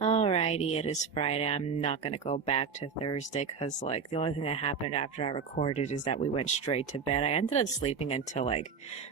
Alrighty, it is Friday. I'm not gonna go back to Thursday because, like, the only thing that happened after I recorded is that we went straight to bed. I ended up sleeping until, like,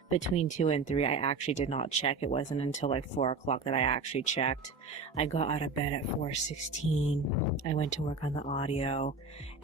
between 2 and 3. I actually did not check. It wasn't until, like, 4 o'clock that I actually checked. I got out of bed at 4:16. I went to work on the audio,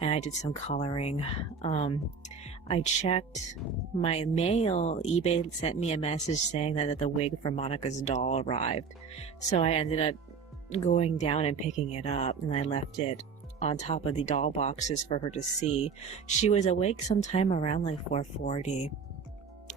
and I did some coloring. I checked my mail. eBay sent me a message saying that the wig for Monica's doll arrived. So I ended up going down and picking it up, and I left it on top of the doll boxes for her to see. She was awake sometime around like 4:40.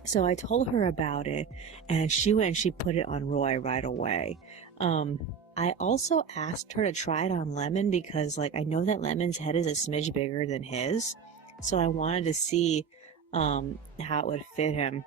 So I told her about it, and she went and she put it on Roy right away. I also asked her to try it on Lemon because, like, I know that Lemon's head is a smidge bigger than his. So I wanted to see how it would fit him.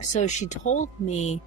So she told me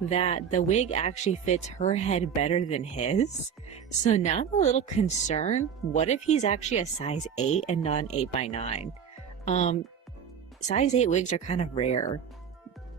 that the wig actually fits her head better than his. So now I'm a little concerned. What if he's actually a size 8 and not an 8x9? Size 8 wigs are kind of rare.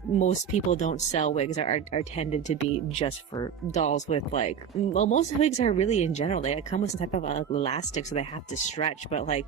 Most people don't sell wigs, are tended to be just for dolls with, like, well, most wigs are really in general. They come with some type of elastic, so they have to stretch, but, like,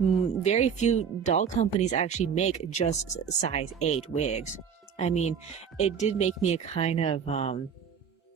very few doll companies actually make just size 8 wigs. I mean, it did make me a kind of,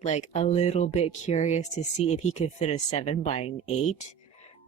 like, a little bit curious to see if he could fit a 7x8,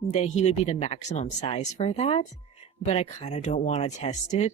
then he would be the maximum size for that. But I kind of don't want to test it,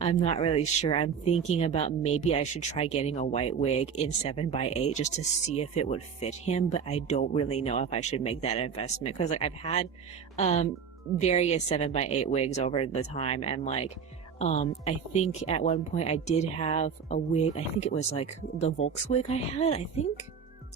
I'm not really sure. I'm thinking about maybe I should try getting a white wig in 7x8 just to see if it would fit him, but I don't really know if I should make that investment, because, like, I've had various 7x8 wigs over the time, and, like, I think at one point I did have a wig. I think it was like the Volks wig I had. I think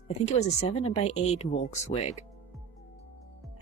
it was a 7x8 Volks wig.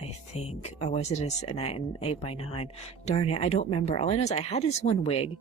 I think, or was it an 8x9? Darn it, I don't remember. All I know is I had this one wig,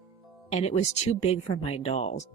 and it was too big for my dolls.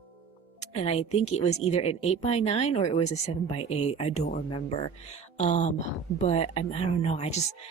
And I think it was either an 8x9 or it was a 7x8. I don't remember. But I don't know.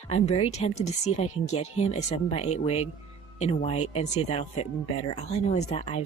I'm very tempted to see if I can get him a 7x8 wig in white and see if that'll fit me better. All I know is that I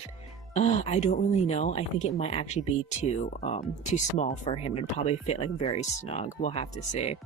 don't really know. I think it might actually be too small for him. It'd probably fit, like, very snug. We'll have to see.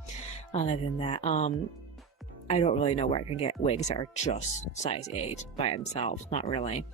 Other than that, I don't really know where I can get wigs that are just size 8 by himself. Not really.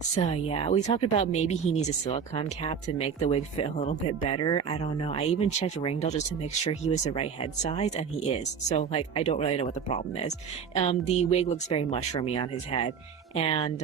So yeah, we talked about maybe he needs a silicone cap to make the wig fit a little bit better. I don't know. I even checked Ringdoll just to make sure he was the right head size, and he is. So, like, I don't really know what the problem is. The wig looks very mushroomy on his head, and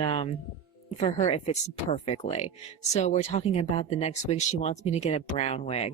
for her it fits perfectly. So we're talking about the next wig. She wants me to get a brown wig.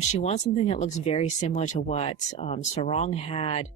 She wants something that looks very similar to what Sarong had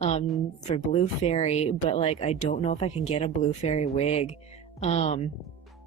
for Blue Fairy, but, like, I don't know if I can get a Blue Fairy wig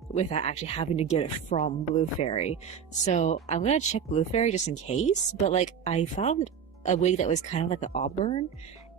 without actually having to get it from Blue Fairy. So I'm gonna check Blue Fairy just in case, but, like, I found a wig that was kind of like an auburn,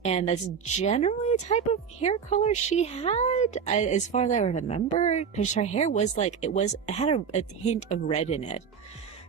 and that's generally the type of hair color she had, as far as I remember, because her hair was, like, it had a hint of red in it.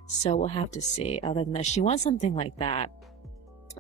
So we'll have to see. Other than that, she wants something like that.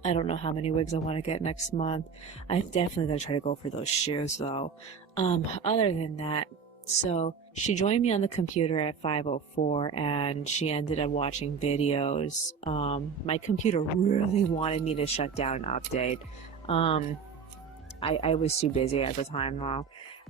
I don't know how many wigs I want to get next month. I'm definitely going to try to go for those shoes, though. Other than that, so she joined me on the computer at 5:04, and she ended up watching videos. My computer really wanted me to shut down and update. I was too busy at the time, though.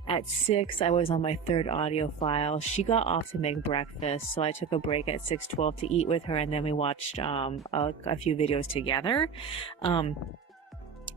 At 6, I was on my 3rd audio file. She got off to make breakfast, so I took a break at 6:12 to eat with her, and then we watched a few videos together.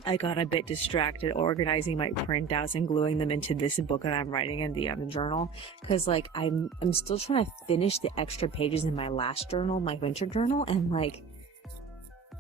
I got a bit distracted organizing my printouts and gluing them into this book that I'm writing in the journal, because, like, I'm still trying to finish the extra pages in my last journal, my winter journal, and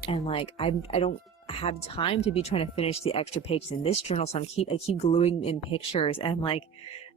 I don't have time to be trying to finish the extra pages in this journal, so I keep gluing in pictures and, like,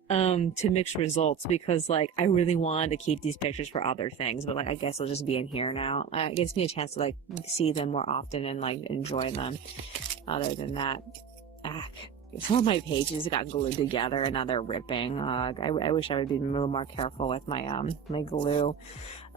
to mix results, because, like, I really wanted to keep these pictures for other things, but, like, I guess they'll just be in here now. It gives me a chance to, like, see them more often and, like, enjoy them. Other than that, some of my pages got glued together and now they're ripping. I wish I would be a little more careful with my my glue.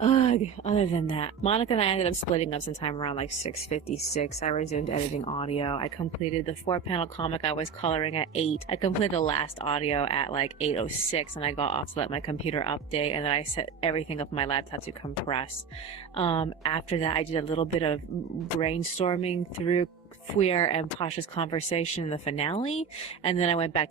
Other than that, Monica and I ended up splitting up sometime around like 6:56. I resumed editing audio. I completed the 4-panel comic I was coloring at 8. I completed the last audio at like 8:06, and I got off to let my computer update, and then I set everything up on my laptop to compress. After that, I did a little bit of brainstorming through Fuir and Pasha's conversation in the finale, and then I went back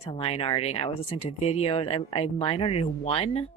to line arting. I was listening to videos. I line arted one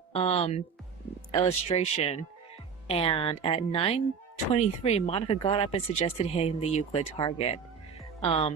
illustration, and at 9:23, Monica got up and suggested hitting the Euclid Target.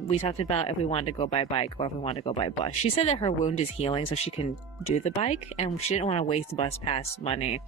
We talked about if we wanted to go by bike or if we wanted to go by bus. She said that her wound is healing, so she can do the bike, and she didn't want to waste bus pass money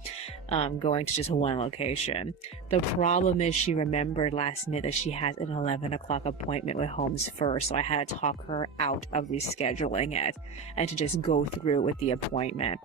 going to just one location. The problem is she remembered last minute that she has an 11 o'clock appointment with Homes First, so I had to talk her out of rescheduling it and to just go through with the appointment.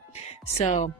So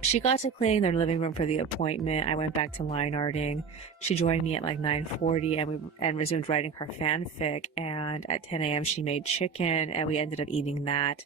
she got to cleaning their living room for the appointment. I went back to line arting. She joined me at like 9:40 and resumed writing her fanfic. And at 10 a.m. she made chicken and we ended up eating that.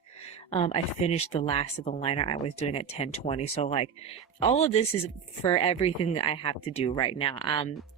I finished the last of the liner I was doing at 10:20. So like all of this is for everything that I have to do right now.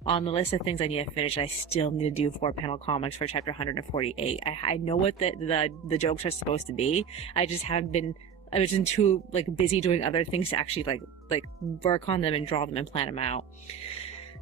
On the list of things I need to finish, I still need to do 4-panel comics for chapter 148. I know what the jokes are supposed to be. I just haven't been. I was just too like busy doing other things to actually like work on them and draw them and plan them out.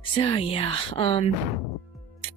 So yeah.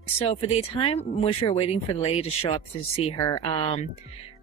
So for the time in which we were waiting for the lady to show up to see her,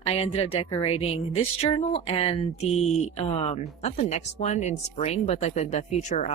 I ended up decorating this journal and the not the next one in spring, but like the future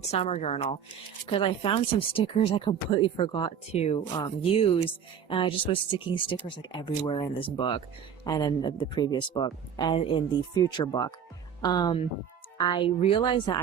summer journal, because I found some stickers I completely forgot to use, and I just was sticking stickers like everywhere in this book and in the previous book and in the future book. I realized that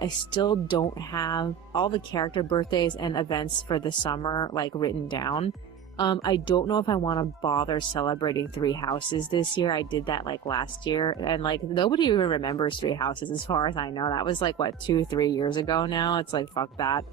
I still don't have all the character birthdays and events for the summer like written down. I don't know if I want to bother celebrating 3 houses this year. I did that like last year, and like nobody even remembers 3 houses as far as I know. That was like what, 2-3 years ago now. It's like fuck that.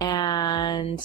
And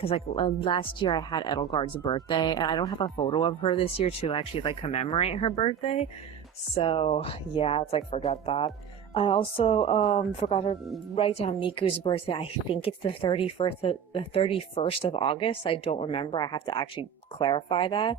cause like last year I had Edelgard's birthday, and I don't have a photo of her this year to actually like commemorate her birthday. So yeah, it's like forget that. I also forgot to write down Miku's birthday. I think it's the 31st of August. I don't remember. I have to actually clarify that.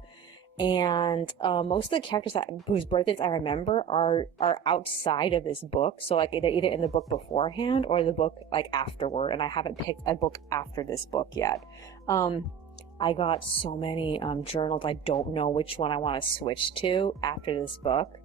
And most of the characters whose birthdays I remember are outside of this book. So like they're either in the book beforehand or the book like afterward. And I haven't picked a book after this book yet. I got so many journals. I don't know which one I want to switch to after this book.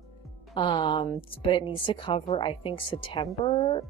But it needs to cover, I think, September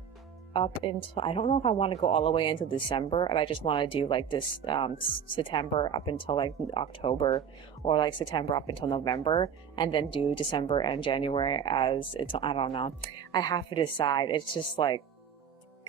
up until, I don't know if I want to go all the way into December, if I just want to do like this, September up until like October, or like September up until November, and then do December and January as it's, I don't know. I have to decide. It's just like,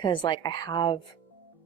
cause like I have,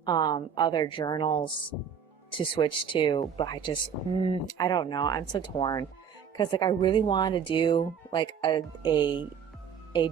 other journals to switch to, but I just, I don't know. I'm so torn. Cause like I really want to do like a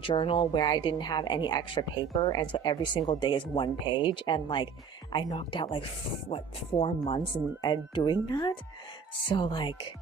journal where I didn't have any extra paper, and so every single day is 1 page, and like I knocked out like 4 months and doing that. So like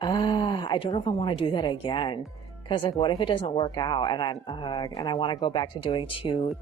I don't know if I want to do that again, cause like what if it doesn't work out and I want to go back to doing two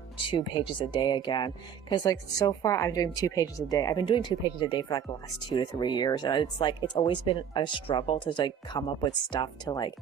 pages a day again, cause like so far I'm doing 2 pages a day. I've been doing 2 pages a day for like the last 2 to 3 years, and it's like it's always been a struggle to like come up with stuff to like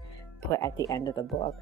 put at the end of the book.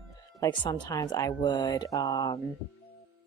Like sometimes I would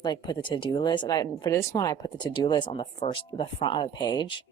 like put the to-do list, and for this one I put the to-do list on the front of the page,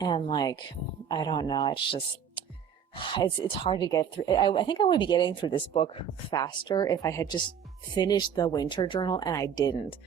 and like I don't know, it's just it's hard to get through. I think I would be getting through this book faster if I had just finished the winter journal, and I didn't.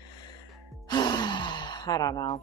I don't know.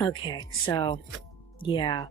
Okay, so yeah.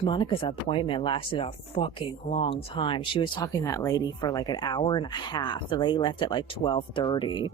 Monica's appointment lasted a fucking long time. She was talking to that lady for like an hour and a half. The lady left at like 12:30.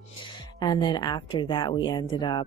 And then after that we ended up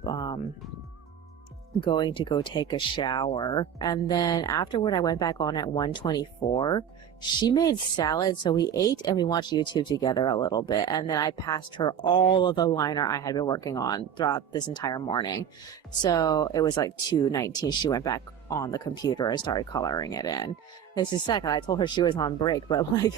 going to go take a shower. And then afterward, I went back on at 1:24. She made salad, so we ate and we watched YouTube together a little bit. And then I passed her all of the liner I had been working on throughout this entire morning. So it was like 2:19. She went back on the computer and started coloring it in. This is sad. I told her she was on break, but like,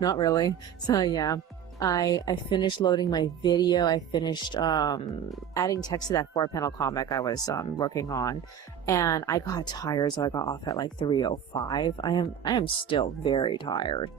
not really. So yeah. I finished loading my video. I finished adding text to that 4-panel comic I was working on, and I got tired, so I got off at like 3:05. I am still very tired.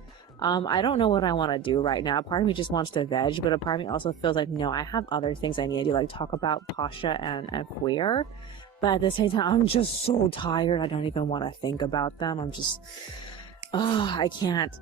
I don't know what I want to do right now. Part of me just wants to veg, but a part of me also feels like, no, I have other things I need to do, like talk about Pasha and Queer. But at the same time, I'm just so tired. I don't even want to think about them. I'm just, oh, I can't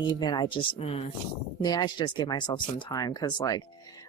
even. I just, yeah, I should just give myself some time. Cause like,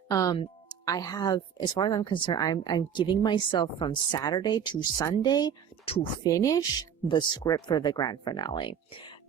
I have, as far as I'm concerned, I'm giving myself from Saturday to Sunday to finish the script for the grand finale.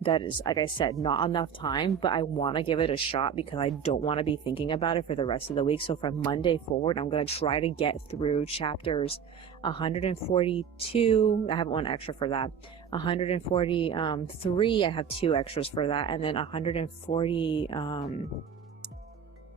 That is, like I said, not enough time, but I want to give it a shot because I don't want to be thinking about it for the rest of the week. So from Monday forward, I'm going to try to get through chapters 142. I have one extra for that. 143, I have 2 extras for that. And then 140, oh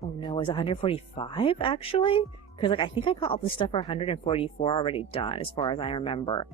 no, is 145 actually? Because like I think I got all the stuff for 144 already done as far as I remember.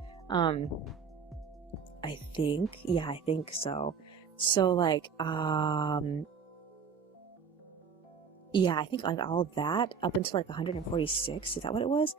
I think so. So like, yeah, I think like all of that up until like 146. Is that what it was?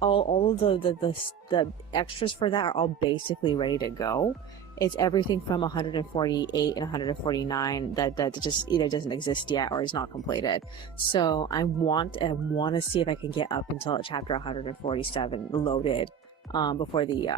All of the extras for that are all basically ready to go. It's everything from 148 and 149 that just either doesn't exist yet or is not completed. So I want to see if I can get up until chapter 147 loaded before the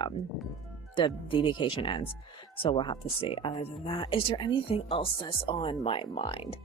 vacation ends. So we'll have to see. Other than that, is there anything else that's on my mind?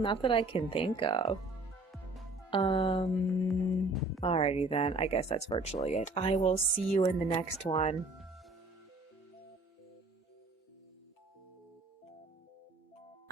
Not that I can think of. Alrighty then. I guess that's virtually it. I will see you in the next one.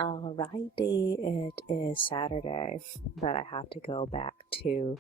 Alrighty, it is Saturday, but I have to go back to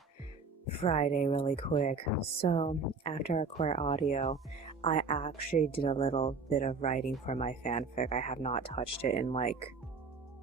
Friday really quick. So after I record audio, I actually did a little bit of writing for my fanfic. I have not touched it in like,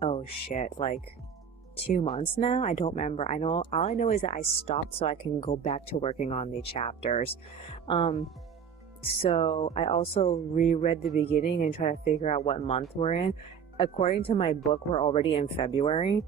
oh shit, like 2 months now. I don't remember. All I know is that I stopped so I can go back to working on the chapters. So I also reread the beginning and try to figure out what month we're in. According to my book, we're already in February.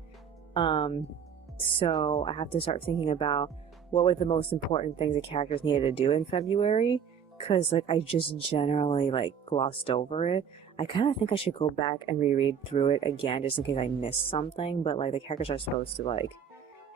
So I have to start thinking about what were the most important things the characters needed to do in February, because like I just generally like glossed over it. I kind of think I should go back and reread through it again just in case I missed something, but like the characters are supposed to like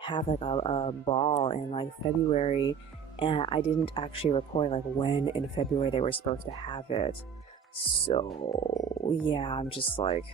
have like a ball in like February, and I didn't actually record like when in February they were supposed to have it. So yeah, I'm just like,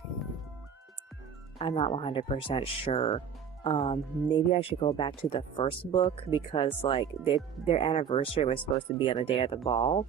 I'm not 100% sure. Maybe I should go back to the first book because like their anniversary was supposed to be on the day of the ball,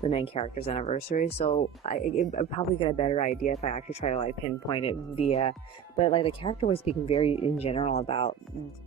the main character's anniversary. So I'd probably get a better idea if I actually try to like pinpoint it via, but like the character was speaking very in general about,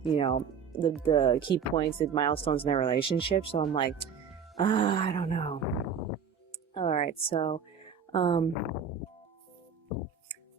you know, the key points and milestones in their relationship. So I'm like, I don't know. All right. So,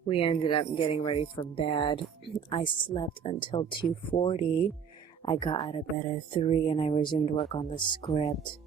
we ended up getting ready for bed. I slept until 2:40. I got out of bed at 3 and I resumed work on the script.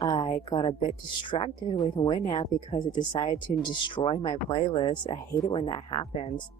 I got a bit distracted with Winamp because it decided to destroy my playlist. I hate it when that happens.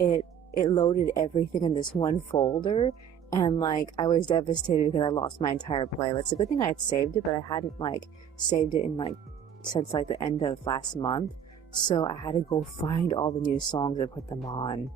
It loaded everything in this one folder, and like I was devastated because I lost my entire playlist. It's a good thing I had saved it, but I hadn't like saved it in like since like the end of last month. So I had to go find all the new songs and put them on.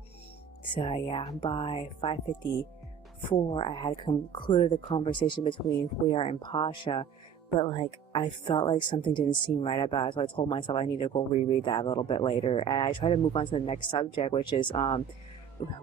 So yeah, by 5:54, I had concluded the conversation between Huya and Pasha, but like I felt like something didn't seem right about it, so I told myself I need to go reread that a little bit later. And I tried to move on to the next subject, which is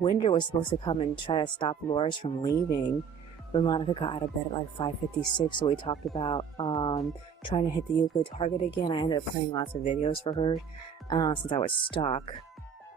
Winder was supposed to come and try to stop Loris from leaving, but Monica got out of bed at like 5:56, so we talked about trying to hit the Euclid target again. I ended up playing lots of videos for her since I was stuck.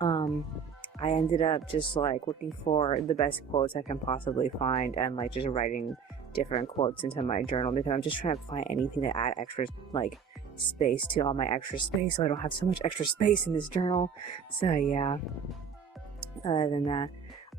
I ended up just like looking for the best quotes I can possibly find and like just writing different quotes into my journal because I'm just trying to find anything to add extra, like, space to all my extra space so I don't have so much extra space in this journal. So yeah, other than that,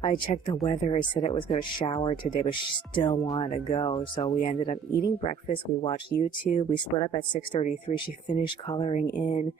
I checked the weather. It said it was going to shower today, but she still wanted to go. So we ended up eating breakfast. We watched YouTube. We split up at 6:33. She finished coloring in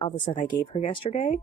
all the stuff I gave her yesterday.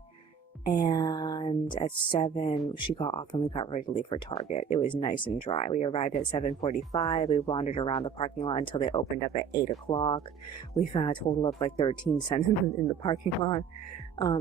And at 7, she got off and we got ready to leave for Target. It was nice and dry. We arrived at 7:45. We wandered around the parking lot until they opened up at 8 o'clock. We found a total of like 13 cents in the parking lot.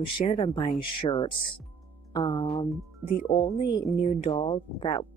She ended up buying shirts. The only new doll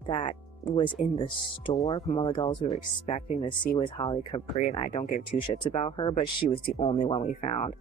that was in the store from all the dolls we were expecting to see was Holly Capri, and I don't give two shits about her, but she was the only one we found.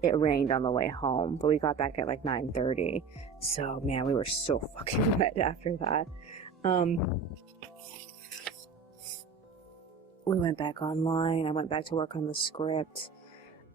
It rained on the way home, but we got back at like 9:30. So man, we were so fucking wet after that. We went back online. I went back to work on the script.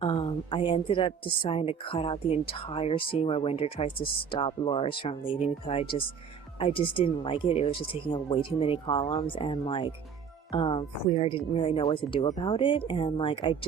I ended up deciding to cut out the entire scene where Winder tries to stop Loris from leaving because I just didn't like it. It was just taking up way too many columns, and like, Fouillard didn't really know what to do about it, and like, at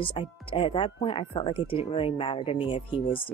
that point, I felt like it didn't really matter to me if he was,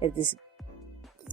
if this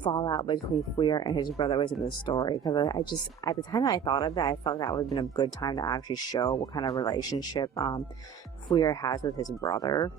fallout between Fouillard and his brother was in the story, because I just, at the time I thought of it, I felt that would have been a good time to actually show what kind of relationship, Fouillard has with his brother.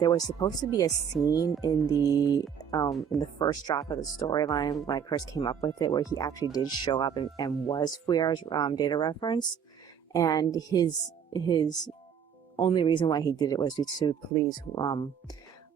There was supposed to be a scene in the first draft of the storyline when I first came up with it, where he actually did show up and was Fouillard's data reference, and his only reason why he did it was to please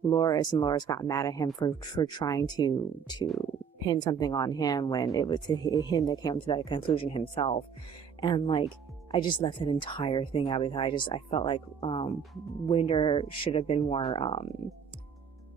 Loris, and Loris got mad at him for trying to pin something on him when it was to him that came to that conclusion himself. And like, I just left that entire thing out because I felt like Winder should have been more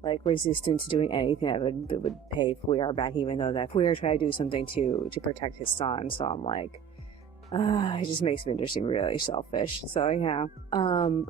like resistant to doing anything that would pay Fouillard back, even though that Fouillard tried to do something to protect his son. So I'm like, it just makes Winder seem really selfish. So yeah.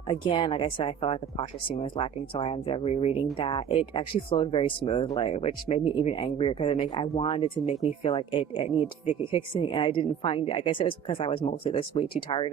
Again, like I said, I felt like the Pasha scene was lacking, so I ended up rereading that. It actually flowed very smoothly, which made me even angrier because I wanted it to make me feel like it needed fixing, and I didn't find it. I guess it was because I was mostly this way too tired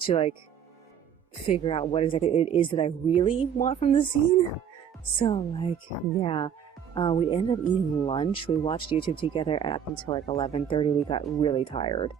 to figure out what exactly it is that I really want from the scene. So like, yeah. We ended up eating lunch. We watched YouTube together up until like 11:30. We got really tired.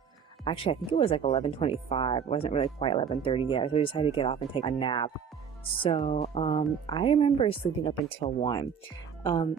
Actually, I think it was like 11:25. It wasn't really quite 11:30 yet, so we decided to get off and take a nap. So, I remember sleeping up until 1.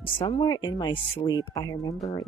Somewhere in my sleep, I remember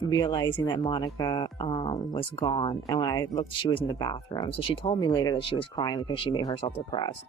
realizing that Monica, was gone, and when I looked, she was in the bathroom. So she told me later that she was crying because she made herself depressed.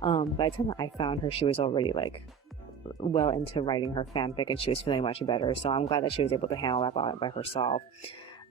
By the time I found her, she was already like well into writing her fanfic, and she was feeling much better. So I'm glad that she was able to handle that by herself.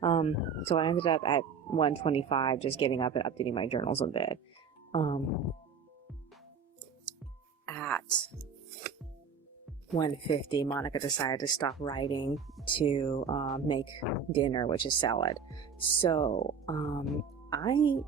So I ended up at 1:25 just getting up and updating my journals a bit. At 1:50, Monica decided to stop writing to make dinner, which is salad. So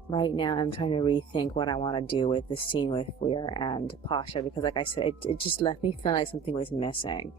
right now I'm trying to rethink what I want to do with the scene with Weir and Pasha, because like I said, it just left me feeling like something was missing.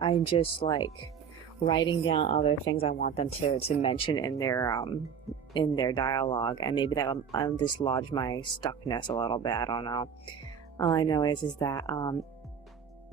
I'm just like writing down other things I want them to mention in their dialogue, and maybe that'll dislodge my stuckness a little bit. I don't know. All I know is that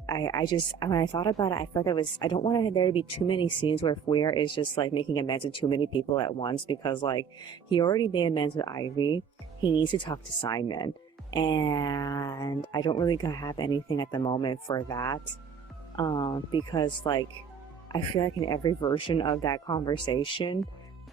I just, when I thought about it, I felt I don't want there to be too many scenes where Fouillard is just like making amends with too many people at once, because like he already made amends with Ivy. He needs to talk to Simon, and I don't really have anything at the moment for that, because like I feel like in every version of that conversation,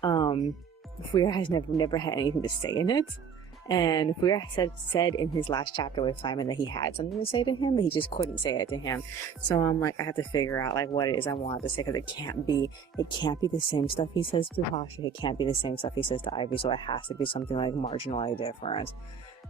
Fouillard has never had anything to say in it. And Fouillard said in his last chapter with Simon that he had something to say to him, but he just couldn't say it to him. So I'm like, I have to figure out like what it is I want to say, because it can't be the same stuff he says to Pasha. It can't be the same stuff he says to Ivy. So it has to be something like marginally different.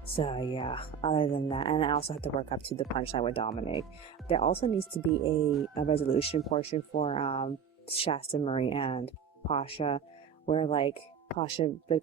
So yeah, other than that, and I also have to work up to the punchline with Dominic. There also needs to be a resolution portion for Shasta, Marie, and Pasha, where like Pasha like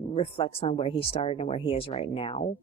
reflects on where he started and where he is right now.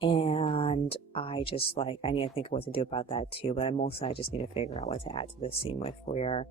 And I just like, I need to think of what to do about that too, but I just need to figure out what to add to this scene with Weir,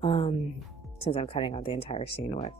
since I'm cutting out the entire scene with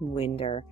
Winder.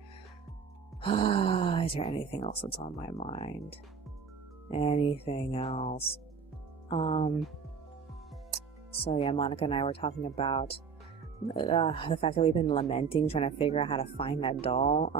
Is there anything else that's on my mind? Anything else? So yeah, Monica and I were talking about the fact that we've been lamenting trying to figure out how to find that doll.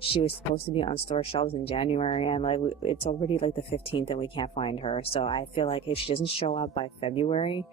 She was supposed to be on store shelves in January, and like it's already like the 15th and we can't find her. So I feel like if she doesn't show up by February,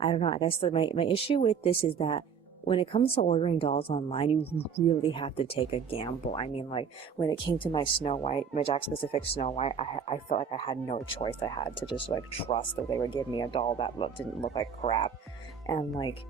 I don't know, I guess my issue with this is that when it comes to ordering dolls online, you really have to take a gamble. I mean, like, when it came to my Snow White, my Jack Specific Snow White, I felt like I had no choice. I had to just, like, trust that they would give me a doll that didn't look like crap. And, like,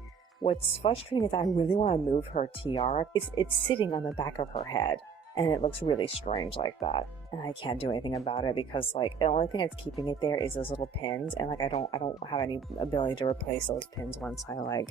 what's frustrating is I really want to move her tiara. It's sitting on the back of her head, and it looks really strange like that. And I can't do anything about it because, like, the only thing that's keeping it there is those little pins, and, like, I don't have any ability to replace those pins once I, like,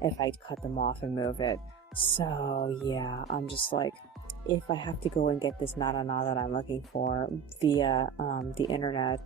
if I cut them off and move it. So yeah, I'm just like, if I have to go and get this nana that I'm looking for via the internet,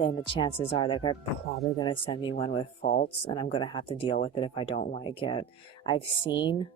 then the chances are that they're probably going to send me one with faults, and I'm going to have to deal with it if I don't like it. I've seen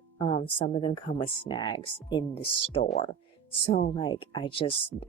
some of them come with snags in the store. So like, I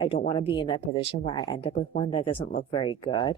don't want to be in that position where I end up with one that doesn't look very good.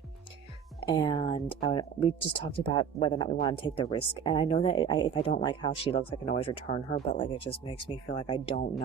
And we just talked about whether or not we want to take the risk. And I know that if I don't like how she looks, I can always return her, but like, it just makes me feel like I don't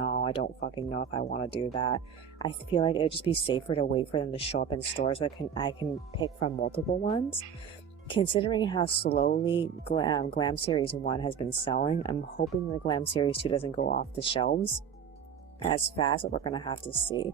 fucking know if I want to do that. I feel like it would just be safer to wait for them to show up in stores so I can pick from multiple ones. Considering how slowly Glam Series 1 has been selling, I'm hoping the Glam Series 2 doesn't go off the shelves as fast, but we're gonna have to see.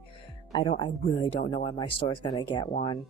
I really don't know when my store's gonna get one.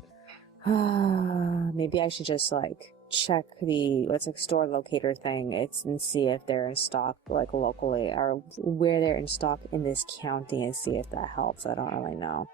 Maybe I should just like check the store locator thing and see if they're in stock like locally or where they're in stock in this county and see if that helps. I don't really know.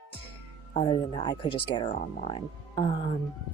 Other than that, I could just get her online.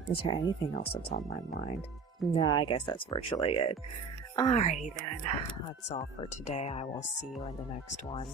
Is there anything else that's on my mind? No, I guess that's virtually it. Alrighty then. That's all for today. I will see you in the next one.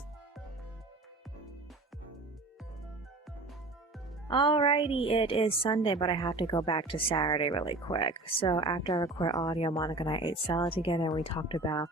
Alrighty, it is Sunday, but I have to go back to Saturday really quick. So after I record audio, Monica and I ate salad together, and we talked about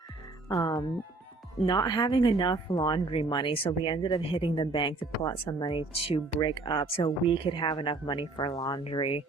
not having enough laundry money, so we ended up hitting the bank to pull out some money to break up so we could have enough money for laundry.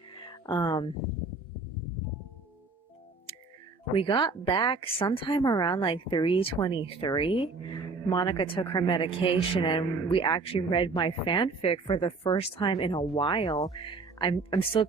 We got back sometime around like 3:23. Monica took her medication, and we actually read my fanfic for the first time in a while. I'm still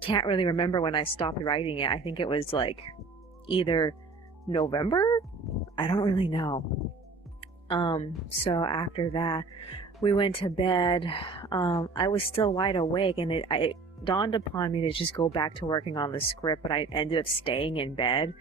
can't really remember when I stopped writing it. I think it was like either November? I don't really know. So after that, we went to bed. I was still wide awake, and it dawned upon me to just go back to working on the script, but I ended up staying in bed.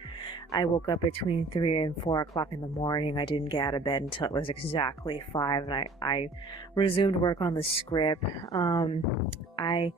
I woke up between 3 and 4 o'clock in the morning. I didn't get out of bed until it was exactly 5, and I resumed work on the script. I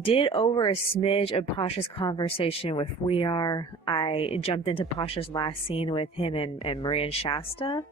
did over a smidge of Pasha's conversation with We Are. I jumped into Pasha's last scene with him and Maria and Shasta.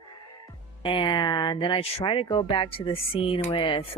And then I tried to go back to the scene with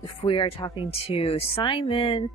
if we are talking to Simon,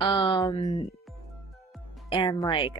and like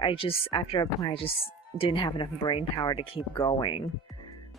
after a point I just didn't have enough brain power to keep going.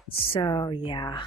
So yeah,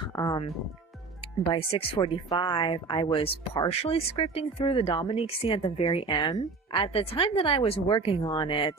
by 6:45 I was partially scripting through the Dominique scene at the very end. At the time that I was working on it,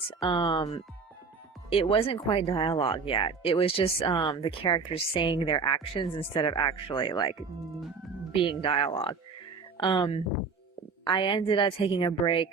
it wasn't quite dialogue yet. It was just the characters saying their actions instead of actually like being dialogue. I ended up taking a break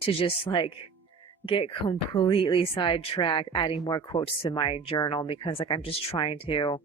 to just like get completely sidetracked, adding more quotes to my journal because like I'm just trying to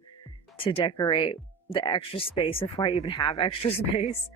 decorate the extra space before I even have extra space.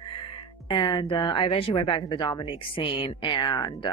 And I eventually went back to the Dominique scene, and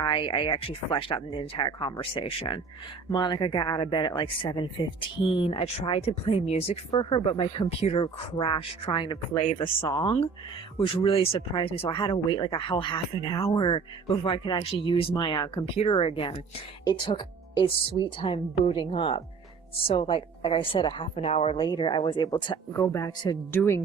I actually fleshed out the entire conversation. Monica got out of bed at like 7:15. I tried to play music for her, but my computer crashed trying to play the song, which really surprised me. So I had to wait like a whole half an hour before I could actually use my computer again. It took its sweet time booting up. So like I said, a half an hour later, I was able to go back to doing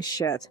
shit.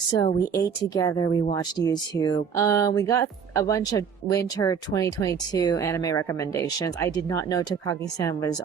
So we ate together, we watched YouTube, we got a bunch of winter 2022 anime recommendations. I did not know Takagi-san was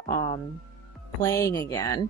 playing again.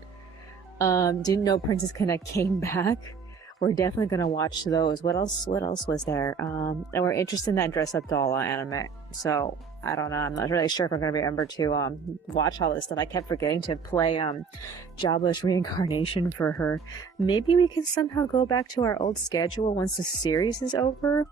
Didn't know Princess Connect came back. We're definitely gonna watch those. What else was there? And we're interested in that Dress Up Doll anime. So I don't know. I'm not really sure if we're gonna remember to watch all this stuff. I kept forgetting to play Jobless Reincarnation for her. Maybe we can somehow go back to our old schedule once the series is over.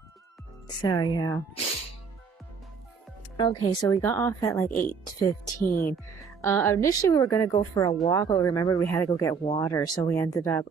So yeah. Okay, so we got off at like 8:15. Initially we were gonna go for a walk, but we remembered we had to go get water, so we ended up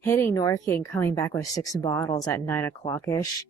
hitting Northgate and coming back with 6 bottles at 9 o'clock-ish.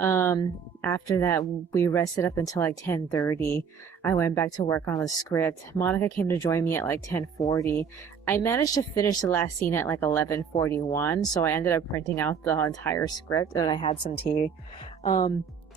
After that, we rested up until like 10:30. I went back to work on the script. Monica came to join me at like 10:40. I managed to finish the last scene at like 11:41, so I ended up printing out the entire script, and I had some tea.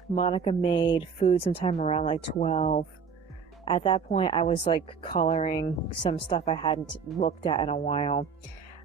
Monica made food sometime around like 12. At that point, I was like coloring some stuff I hadn't looked at in a while.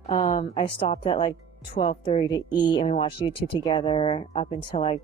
I stopped at like 12:30 to eat, and we watched YouTube together up until like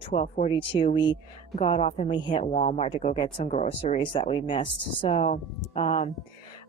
12:42. We got off and we hit Walmart to go get some groceries that we missed. So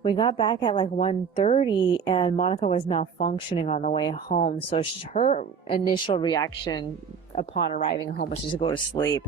we got back at like 1:30, and Monica was malfunctioning on the way home. So her initial reaction upon arriving home was just to go to sleep.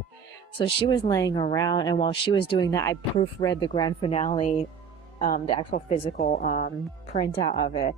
So she was laying around, and while she was doing that, I proofread the grand finale, the actual physical printout of it,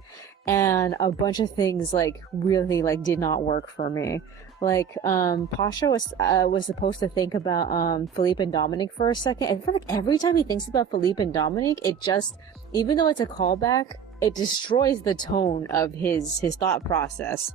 and a bunch of things like really like did not work for me. Like Pasha was supposed to think about Philippe and Dominic for a second, and I feel like every time he thinks about Philippe and Dominic, it just, even though it's a callback, it destroys the tone of his thought process.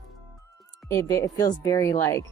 It feels very like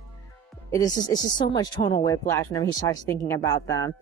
it's just so much tonal whiplash whenever he starts thinking about them.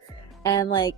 And like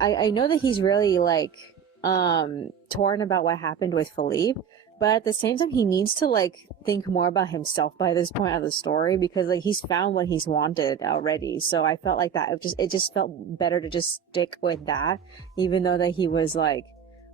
I know that he's really like torn about what happened with Philippe, but at the same time he needs to like think more about himself by this point of the story, because like he's found what he's wanted already. So I felt like that it just felt better to just stick with that, even though that he was like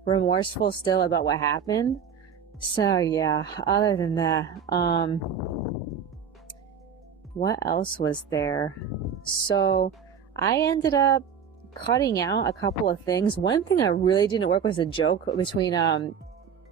remorseful still about what happened. So yeah, other than that, what else was there? So I ended up cutting out a couple of things. One thing that really didn't work was a joke between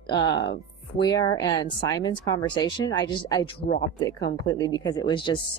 Fouillard and Simon's conversation. I dropped it completely because it was just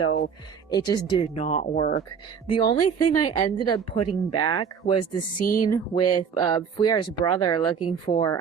it just did not work. The only thing I ended up putting back was the scene with Fouillard's brother looking for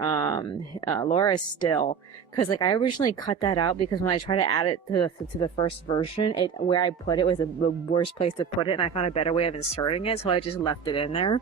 Laura's still, because like I originally cut that out because when I tried to add it to the first version, where I put it was the worst place to put it, and I found a better way of inserting it, so I just left it in there.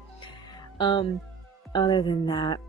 Other than that,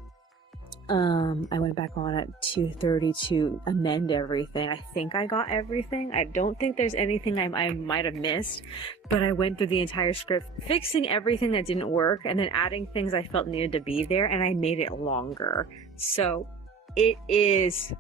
I went back on at 2:30 to amend everything. I think I got everything. I don't think there's anything I might have missed, but I went through the entire script, fixing everything that didn't work, and then adding things I felt needed to be there, and I made it longer. So it is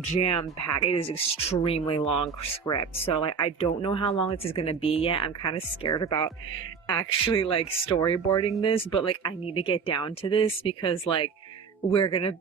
jam-packed. It is extremely long script. So like I don't know how long this is gonna be yet. I'm kind of scared about actually like storyboarding this, but like I need to get down to this because like we're gonna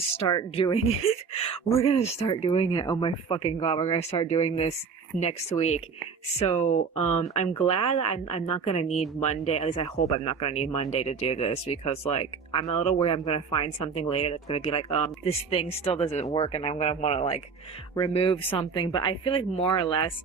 start doing it. We're gonna start doing it. Oh my fucking god, we're gonna start doing this next week. So I'm glad I'm not gonna need Monday. At least I hope I'm not gonna need Monday to do this, because like I'm a little worried I'm gonna find something later that's gonna be like this thing still doesn't work, and I'm gonna want to like remove something. But I feel like more or less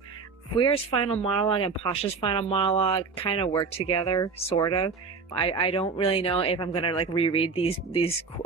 Fouillard's final monologue and Pasha's final monologue kind of work together, sort of. I don't really know if I'm gonna like reread these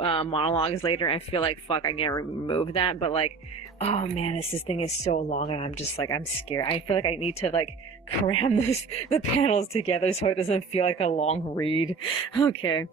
monologues later and feel like fuck I need to remove that, but like oh man, this thing is so long and I'm just like I'm scared. I feel like I need to like cram the panels together so it doesn't feel like a long read. Okay.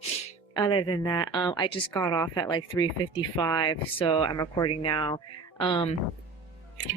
Other than that, I just got off at like 3:55, so I'm recording now.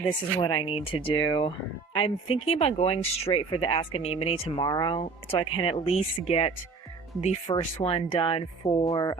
This is what I need to do. I'm thinking about going straight for the Ask Amymone tomorrow, so I can at least get the first one done for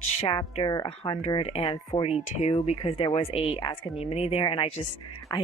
chapter 142, because there was a Ask Amymone there, and I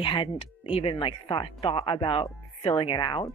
hadn't even like thought about filling it out.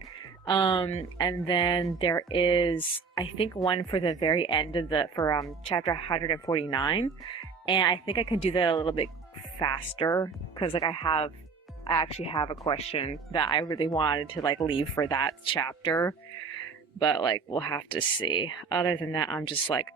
And then there is, I think, one for the very end of for chapter 149, and I think I can do that a little bit faster, because like I actually have a question that I really wanted to like leave for that chapter. but like we'll have to see. Other than that, I'm just like,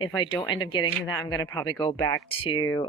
if I don't end up getting to that, I'm gonna probably go back to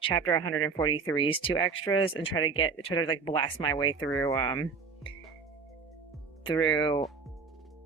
chapter 143's 2 extras and try to like blast my way through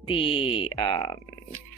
the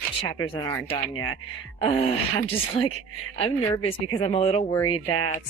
chapters that aren't done yet. I'm just like, I'm nervous because I'm a little worried that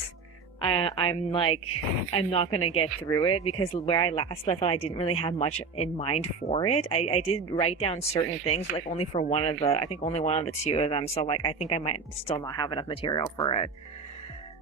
I'm not gonna get through it, because where I last left, I didn't really have much in mind for it. I did write down certain things, like only for I think only one of the 2 of them, so like I think I might still not have enough material for it.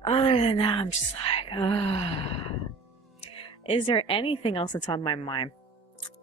Other than that, I'm just like, is there anything else that's on my mind?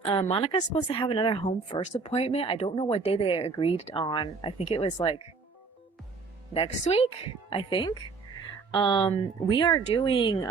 Monica's supposed to have another home first appointment. I don't know what day they agreed on. I think it was like next week, I think. We are doing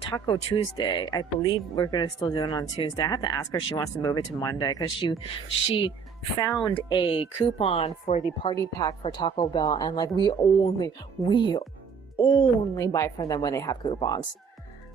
Taco Tuesday. I believe we're gonna still do it on Tuesday. I have to ask her if she wants to move it to Monday, because she found a coupon for the party pack for Taco Bell, and like we only buy from them when they have coupons.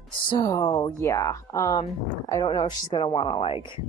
So yeah, I don't know if she's gonna want to like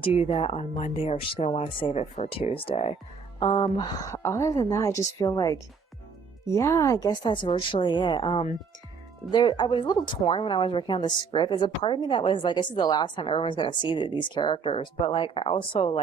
do that on Monday, or if she's gonna want to save it for Tuesday. Other than that, I just feel like, yeah, I guess that's virtually it. I was a little torn when I was working on the script. There's a part of me that was like, this is the last time everyone's gonna see these characters, but like I also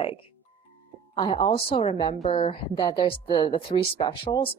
remember that there's the 3 specials.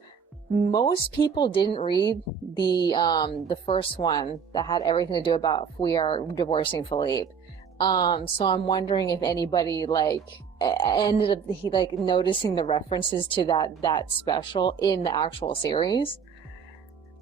Most people didn't read the first one that had everything to do about we are divorcing Philippe. So I'm wondering if anybody like ended up noticing the references to that special in the actual series.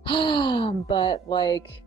But like,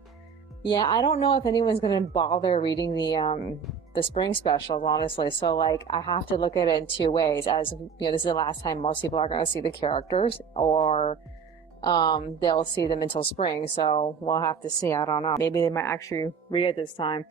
yeah, I don't know if anyone's gonna bother reading the spring specials, honestly. So like, I have to look at it in 2 ways. As you know, this is the last time most people are going to see the characters, or they'll see them until spring. So we'll have to see. I don't know. Maybe they might actually read it this time.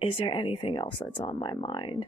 Is there anything else that's on my mind?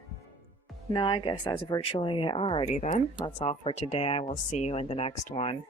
No, I guess that's virtually it. Alrighty then. That's all for today. I will see you in the next one.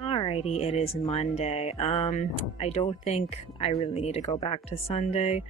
Alrighty, it is Monday. I don't think I really need to go back to Sunday.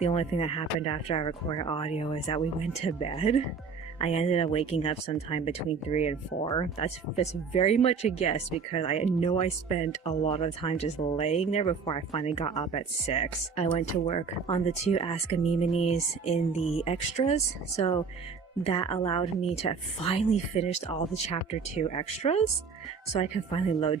The only thing that happened after I recorded audio is that we went to bed. I ended up waking up sometime between 3 and 4. That's very much a guess, because I know I spent a lot of time just laying there before I finally got up at 6. I went to work on the 2 Ask Amymones in the extras, so that allowed me to finally finish all the chapter 2 extras, so I can finally load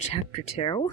chapter 2.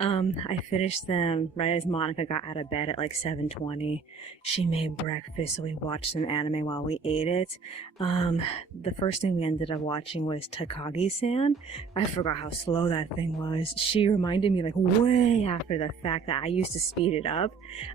I finished them right as Monica got out of bed at like 7:20. She made breakfast, so we watched some anime while we ate it. The first thing we ended up watching was Takagi-san. I forgot how slow that thing was. She reminded me like way after the fact that I used to speed it up.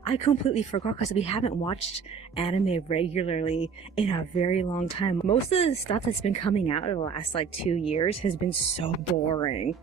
I completely forgot, because we haven't watched anime regularly in a very long time. Most of the stuff that's been coming out in the last like 2 years has been so boring.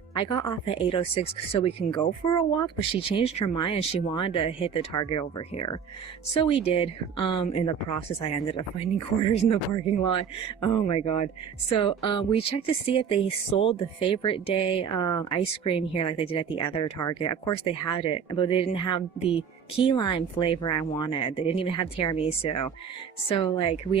I got off at 8:06 so we can go for a walk, but she changed her mind and she wanted to hit the Target over here. So we did. In the process, I ended up finding quarters in the parking lot. Oh my god. So, we checked to see if they sold the favorite day, ice cream here like they did at the other Target. Of course they had it, but they didn't have the key lime flavor I wanted. They didn't even have tiramisu. So, like, we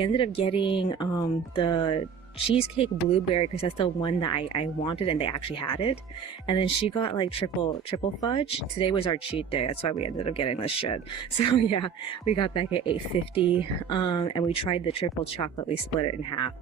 ended up getting, the cheesecake blueberry, because that's the one that I wanted, and they actually had it. And then she got like triple fudge. Today was our cheat day, that's why we ended up getting this shit. So yeah, we got back at 8:50, and we tried the triple chocolate. We split it in half.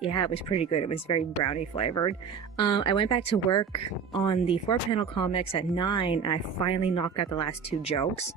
Yeah, it was pretty good. It was very brownie flavored. I went back to work on the 4-panel comics at 9, and I finally knocked out the last 2 jokes.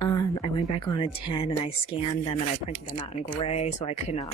I went back on at 10, and I scanned them and I printed them out in gray so I can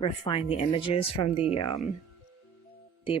refine the images from the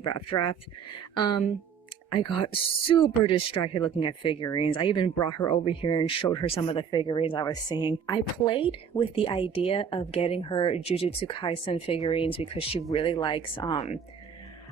rough draft. I got super distracted looking at figurines. I even brought her over here and showed her some of the figurines I was seeing. I played with the idea of getting her Jujutsu Kaisen figurines because she really likes,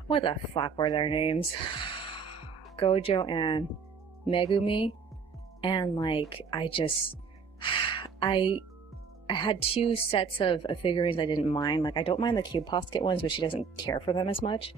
what the fuck were their names? Gojo and Megumi. And like, I had 2 sets of figurines I didn't mind. Like, I don't mind the Cube Posket ones, but she doesn't care for them as much.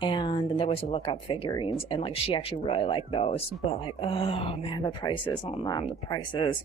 And then there was the Lookup figurines, and like she actually really liked those. But like, oh man, the prices on them, the prices.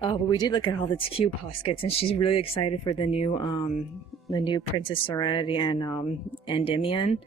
But we did look at all the Cube Poskets, and she's really excited for the new Princess Serenity and Endymion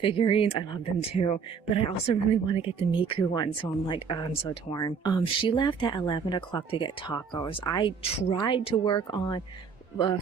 figurines. I love them too, but I also really want to get the Miku one, so I'm like, I'm so torn. She left at 11 o'clock to get tacos. I tried to work on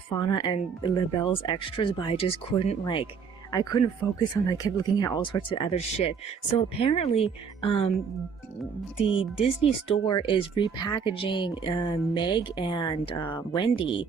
Fauna and LaBelle's extras, but I just couldn't, like, I couldn't focus on it. I kept looking at all sorts of other shit. So apparently, the Disney store is repackaging Meg and Wendy.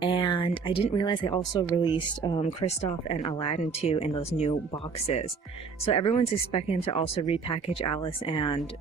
And I didn't realize they also released Kristoff and Aladdin too in those new boxes. So everyone's expecting them to also repackage Alice and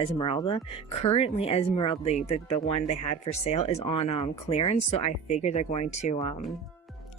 Esmeralda. Currently, Esmeralda, the one they had for sale, is on clearance. So I figure they're going to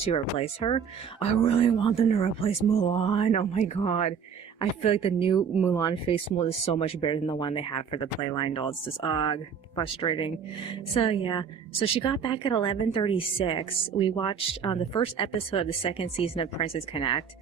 replace her. I really want them to replace Mulan. Oh my god. I feel like the new Mulan face mold is so much better than the one they have for the Playline dolls. It's just, frustrating. So yeah. So she got back at 11:36. We watched the first episode of the 2nd season of Princess Connect.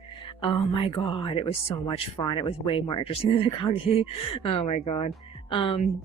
Oh my god, it was so much fun. It was way more interesting than the Kagi. Oh my god.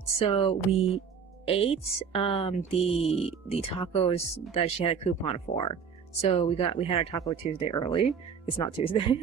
So we ate the tacos that she had a coupon for. So we had our Taco Tuesday early. It's not Tuesday.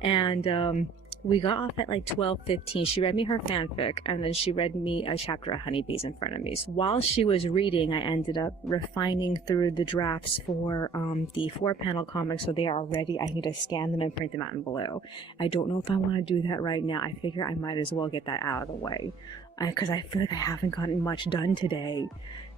And we got off at like 12:15. She read me her fanfic, and then she read me a chapter of Honeybees in front of me. So while she was reading, I ended up refining through the drafts for the 4-panel comics, so they are ready. I need to scan them and print them out in blue. I don't know if I want to do that right now. I figure I might as well get that out of the way, because I feel like I haven't gotten much done today.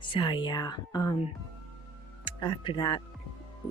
So yeah, after that,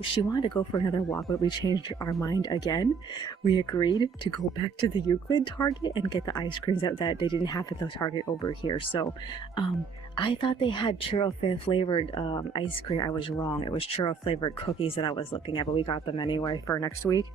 she wanted to go for another walk, but we changed our mind again. We agreed to go back to the Euclid Target and get the ice creams that they didn't have at the Target over here. So I thought they had churro flavored ice cream. I was wrong. It was churro flavored cookies that I was looking at, but we got them anyway for next week.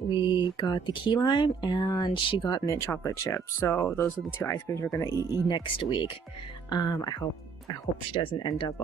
We got the key lime, and she got mint chocolate chip. So those are the 2 ice creams we're gonna eat next week. I hope she doesn't end up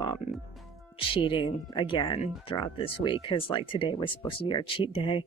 cheating again throughout this week, because like today was supposed to be our cheat day.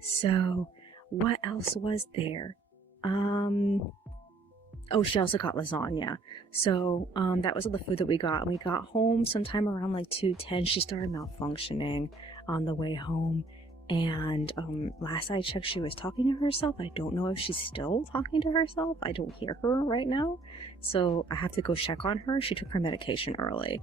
So what else was there? Oh, she also got lasagna. So that was all the food that we got. We got home sometime around like 2:10. She started malfunctioning on the way home, and last I checked, she was talking to herself. I don't know if she's still talking to herself. I don't hear her right now, so I have to go check on her. She took her medication early.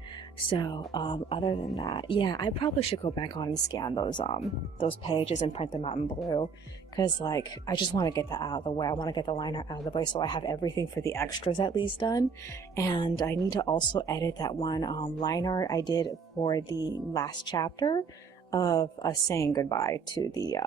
So other than that, yeah, I probably should go back on and scan those pages and print them out in blue, because like I just want to get that out of the way. I want to get the line art out of the way so I have everything for the extras at least done. And I need to also edit that one line art I did for the last chapter of us saying goodbye to the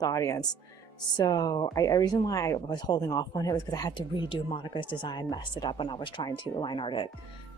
audience. So a reason why I was holding off on it was because I had to redo Monica's design. I messed it up when I was trying to line art it.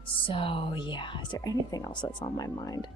So yeah, is there anything else that's on my mind?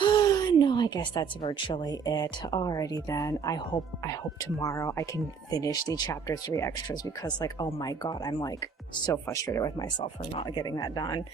No, I guess that's virtually it. Alrighty then. I hope tomorrow I can finish the chapter 3 extras, because like, oh my god, I'm like so frustrated with myself for not getting that done.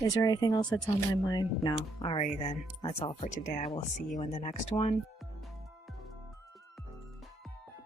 Is there anything else that's on my mind? No. Alrighty then. That's all for today. I will see you in the next one.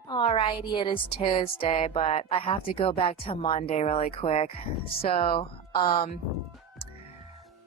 Alrighty, it is Tuesday, but I have to go back to Monday really quick. So,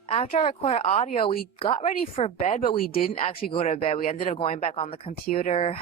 after I recorded audio, we got ready for bed, but we didn't actually go to bed. We ended up going back on the computer.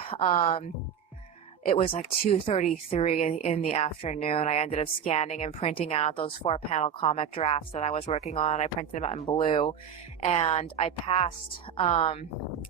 It was like 2:33 in the afternoon. I ended up scanning and printing out those 4-panel comic drafts that I was working on. I printed them out in blue, and I passed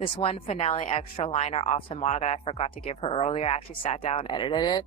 this one finale extra liner off to Monica that I forgot to give her earlier. I actually sat down and edited it.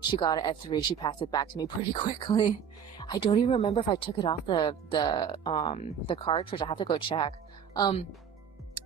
She got it at 3. She passed it back to me pretty quickly. I don't even remember if I took it off the cartridge. I have to go check.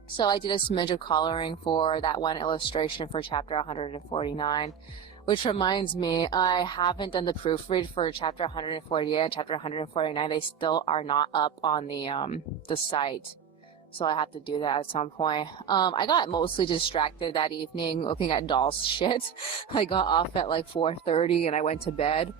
So I did a smidge of coloring for that one illustration for chapter 149, which reminds me, I haven't done the proofread for chapter 148 and chapter 149. They still are not up on the site, so I have to do that at some point. I got mostly distracted that evening looking at dolls shit. I got off at like 4:30 and I went to bed.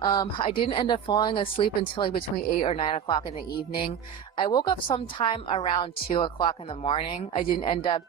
I didn't end up falling asleep until like between 8 or 9 o'clock in the evening. I woke up sometime around 2 o'clock in the morning. I didn't end up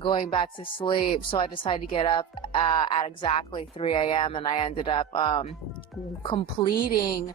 going back to sleep, so I decided to get up at exactly 3 a.m. and I ended up completing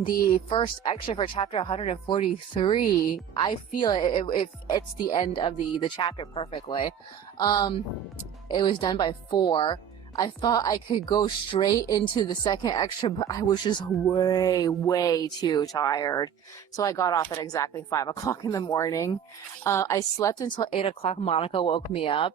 the first extra for chapter 143. I feel it's the end of the chapter perfectly. It was done by 4. I thought I could go straight into the second extra, but I was just way too tired. So I got off at exactly 5 o'clock in the morning. I slept until 8 o'clock. Monica woke me up.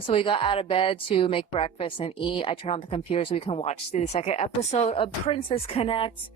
So we got out of bed to make breakfast and eat. I turned on the computer so we can watch the second episode of Princess Connect.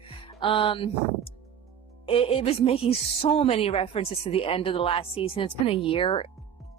It was making so many references to the end of the last season. It's been a year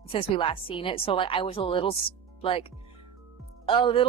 since we last seen it, so like I was a little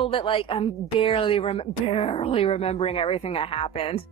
bit like I'm barely remembering everything that happened.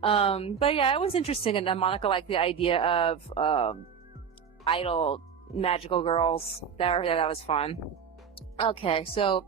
But yeah, it was interesting, and Monica liked the idea of idol magical girls. That was fun. Okay, so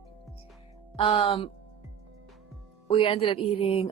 we ended up eating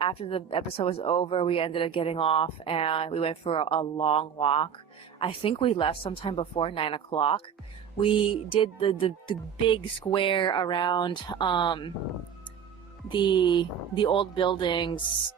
after the episode was over. We ended up getting off and we went for a long walk. I think we left sometime before 9 o'clock. We did the big square around the old buildings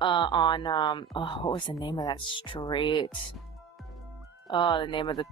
on what was the name of that street? Oh, the name of the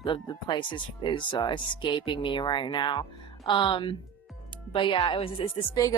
place is escaping me right now. But yeah, it's this big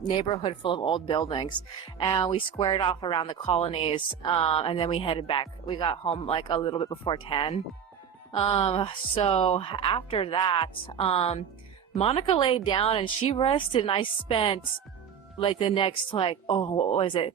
neighborhood full of old buildings, and we squared off around the colonies, and then we headed back. We got home like a little bit before 10. So after that, Monica laid down and she rested, and I spent like the next what was it?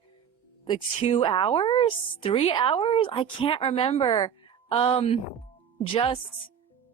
Like 2 hours? 3 hours? I can't remember. Just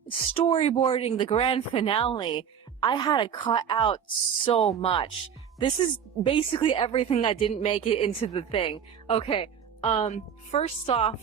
storyboarding the grand finale. I had to cut out so much. This is basically everything that didn't make it into the thing. Okay, first off,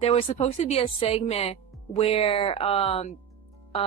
there was supposed to be a segment where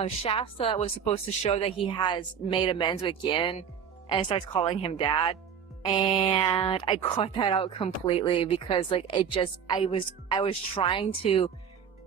Shasta was supposed to show that he has made amends with Gin and starts calling him dad, and I cut that out completely because like I was trying to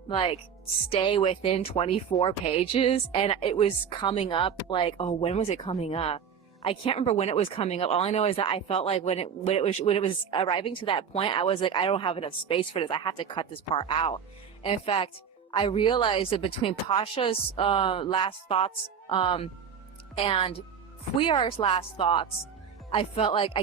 like stay within 24 pages, and it was coming up like, oh, when was it coming up? I can't remember when it was coming up. All I know is that I felt like when it was arriving to that point, I was like, I don't have enough space for this. I have to cut this part out. In fact, I realized that between Pasha's last thoughts and Fuyar's last thoughts, I felt like I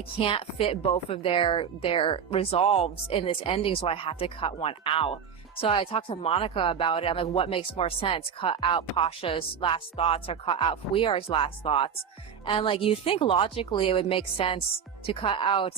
can't fit both of their resolves in this ending, so I had to cut one out. So I talked to Monica about it. I'm like, what makes more sense? Cut out Pasha's last thoughts or cut out Fuyar's last thoughts? And like, you think logically it would make sense to cut out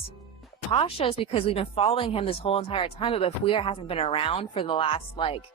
Pasha's because we've been following him this whole entire time, but Fuyar hasn't been around for the last like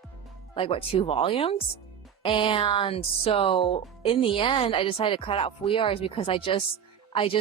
what, 2 volumes? And so in the end, I decided to cut out Fuyar's because I just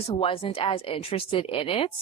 wasn't as interested in it.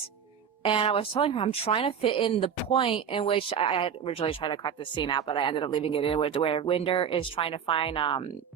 And I was telling her I'm trying to fit in the point in which I had originally tried to cut the scene out, but I ended up leaving it in where Winder is trying to find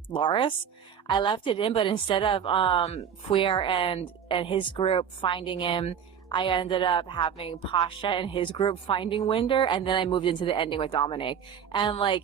Loris. I left it in, but instead of Fuyar and his group finding him, I ended up having Pasha and his group finding Winder, and then I moved into the ending with Dominic. And like,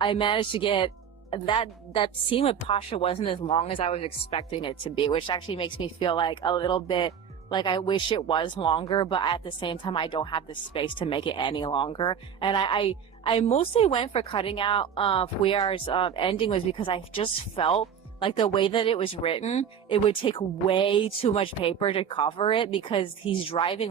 I managed to get that scene with Pasha wasn't as long as I was expecting it to be, which actually makes me feel like a little bit like I wish it was longer, but at the same time, I don't have the space to make it any longer. And I mostly went for cutting out Fuyar's ending was because I just felt like the way that it was written, it would take way too much paper to cover it because he's driving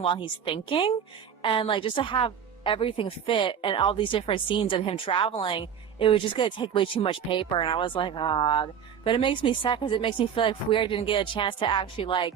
while he's thinking. And like, just to have everything fit and all these different scenes of him traveling, it was just gonna take way too much paper. And I was like, ah. But it makes me sad because it makes me feel like Fuyar didn't get a chance to actually like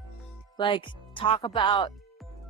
talk about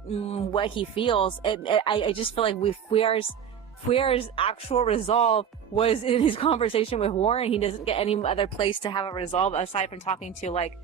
what he feels. I just feel like with Fuyar's actual resolve was in his conversation with Warren. He doesn't get any other place to have a resolve aside from talking to like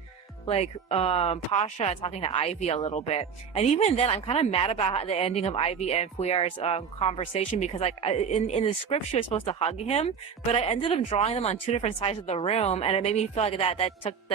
Pasha and talking to Ivy a little bit. And even then, I'm kind of mad about the ending of Ivy and Fuyar's conversation because like in the script she was supposed to hug him, but I ended up drawing them on 2 different sides of the room, and it made me feel like that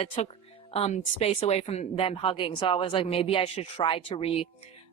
took space away from them hugging. So I was like, maybe I should try to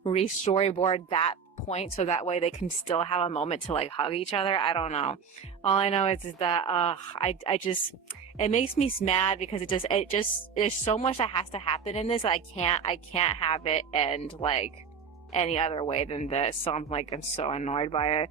re-storyboard that point so that way they can still have a moment to like hug each other. I don't know. All I know is that I just, it makes me mad because it just there's so much that has to happen in this. I can't have it end like any other way than this. So I'm so annoyed by it.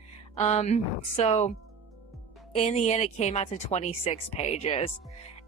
So in the end it came out to 26 pages,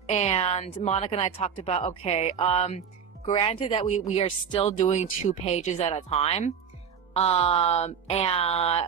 and Monica and I talked about, okay, granted that we are still doing 2 pages at a time. And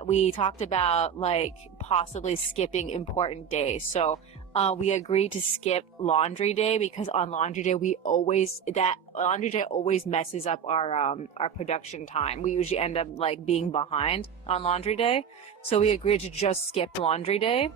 we talked about like possibly skipping important days. So, we agreed to skip laundry day because on laundry day laundry day always messes up our production time. We usually end up like being behind on laundry day. So we agreed to just skip laundry day.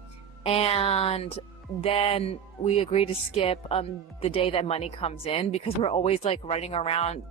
And then we agreed to skip, the day that money comes in because we're always like running around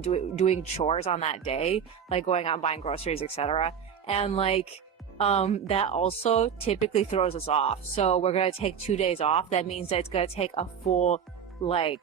doing chores on that day, like going out and buying groceries, etc. And like that also typically throws us off. So we're gonna take 2 days off. That means that it's gonna take a full, like,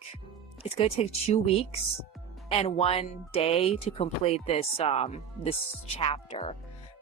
it's gonna take 2 weeks and 1 day to complete this this chapter.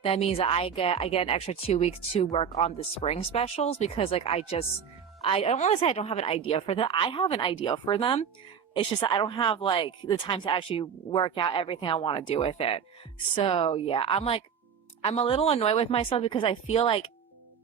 That means that I get an extra 2 weeks to work on the spring specials because like I don't want to say I don't have an idea for them. I have an idea for them. It's just that I don't have like the time to actually work out everything I want to do with it. So yeah, I'm a little annoyed with myself because I feel like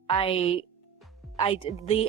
the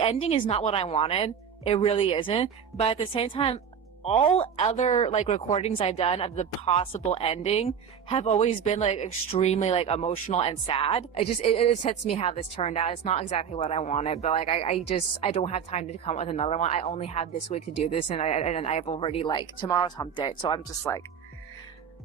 ending is not what I wanted. It really isn't. But at the same time, all other like recordings I've done of the possible ending have always been like extremely like emotional and sad. It sets me how this turned out. It's not exactly what I wanted, but like I don't have time to come up with another one. I only have this week to do this, and I've already like tomorrow's hump day, so I'm just like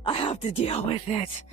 I have to deal with it.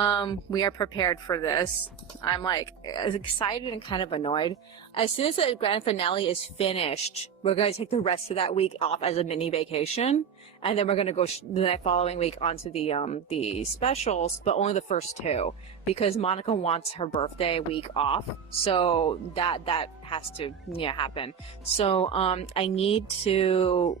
We are prepared for this. I'm like excited and kind of annoyed. As soon as the grand finale is finished, we're going to take the rest of that week off as a mini vacation. And then we're going to go the following week onto the specials, but only the first 2 because Monica wants her birthday week off. So that has to happen. So, I need to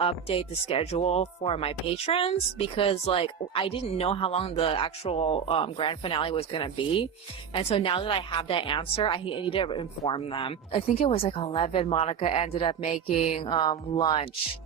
update the schedule for my patrons because like I didn't know how long the actual, grand finale was going to be. And so now that I have that answer, I need to inform them. I think it was like 11. Monica ended up making, lunch.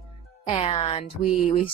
And we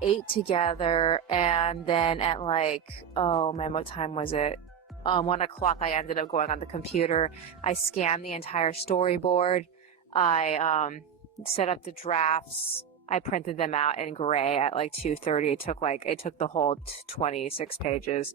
ate together, and then at like, oh man, what time was it? 1 o'clock, I ended up going on the computer. I scanned the entire storyboard. I set up the drafts. I printed them out in gray at like 2:30. It took the whole 26 pages.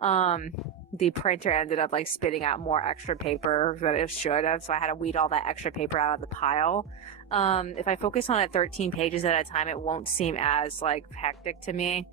The printer ended up like spitting out more extra paper than it should have, so I had to weed all that extra paper out of the pile. If I focus on it 13 pages at a time, it won't seem as like hectic to me.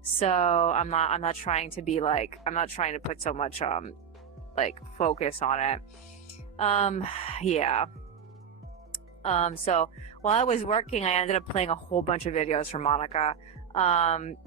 So I'm not trying to be like, I'm not trying to put so much like focus on it. Yeah. So while I was working, I ended up playing a whole bunch of videos for Monica. And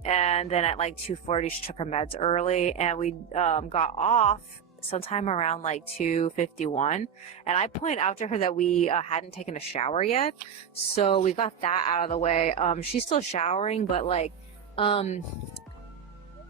then at like 2:40, she took her meds early, and we got off sometime around like 2:51. And I pointed out to her that we hadn't taken a shower yet, so we got that out of the way. She's still showering, but like,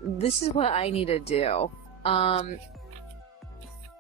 this is what I need to do.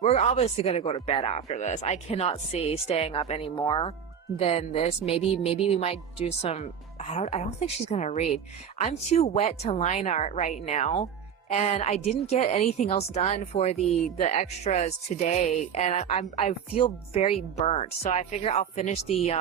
We're obviously gonna go to bed after this. I cannot see staying up anymore than this. Maybe we might do some. I don't think she's gonna read. I'm too wet to line art right now, and I didn't get anything else done for the extras today, and I feel very burnt. So I figure I'll finish the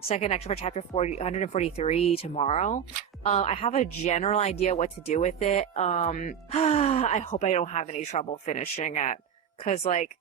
second extra for chapter 143 tomorrow. I have a general idea what to do with it. I hope I don't have any trouble finishing it, cause like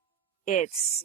it's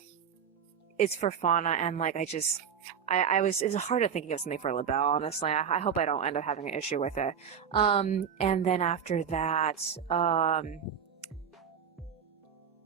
for Fauna, and like it's hard to think of something for LaBelle, honestly. I hope I don't end up having an issue with it. And then after that,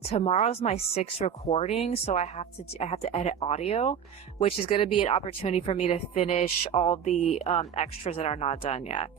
tomorrow's my 6th recording, so I have to edit audio, which is going to be an opportunity for me to finish all the extras that are not done yet.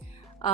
So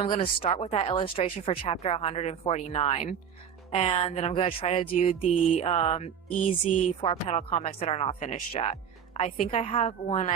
I'm going to start with that illustration for chapter 149. And then I'm going to try to do the easy 4-panel comics that are not finished yet. I think I have one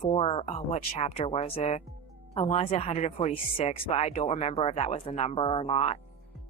for, what chapter was it? I want to say 146, but I don't remember if that was the number or not.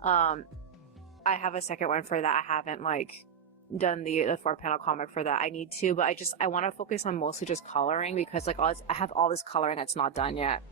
I have a second one for that. I haven't like done the 4-panel comic for that. I need to, but I want to focus on mostly just coloring because like I have all this coloring that's not done yet.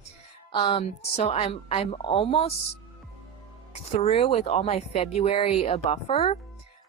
So I'm almost through with all my February buffer.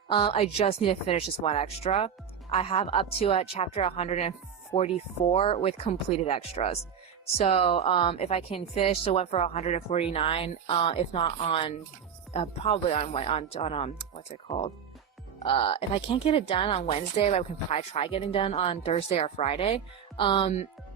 I just need to finish this one extra. I have up to chapter 144 with completed extras. So if I can finish the one for 149, if not on probably on what's it called? If I can't get it done on Wednesday, I can probably try getting done on Thursday or Friday.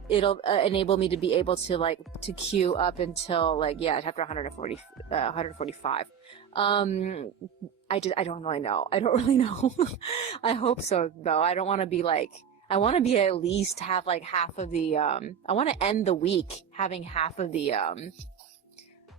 It'll enable me to be able to like to queue up until like chapter 145. I don't really know. I hope so though. I don't want to be like. I want to be at least have like half of the. I want to end the week having half of the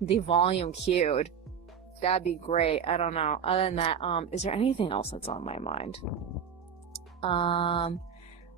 volume queued. That'd be great. I don't know. Other than that, is there anything else that's on my mind?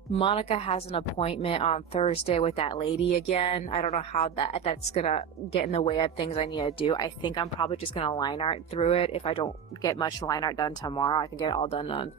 Monica has an appointment on Thursday with that lady again. I don't know how that's gonna get in the way of things I need to do. I think I'm probably just gonna line art through it. If I don't get much line art done tomorrow, I can get it all done on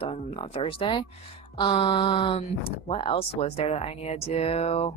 Thursday. What else was there that I need to do?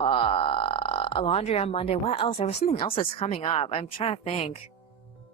Laundry on Monday. What else? There was something else that's coming up. I'm trying to think.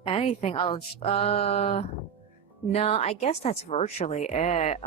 Anything else? No, I guess that's virtually it.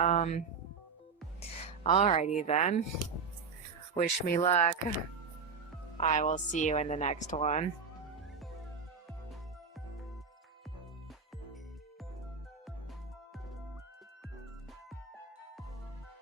Alrighty then. Wish me luck. I will see you in the next one.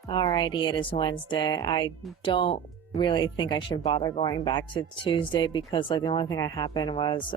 Alrighty, it is Wednesday. I don't really think I should bother going back to Tuesday because like the only thing that happened was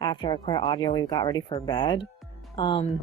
after I recorded audio we got ready for bed. I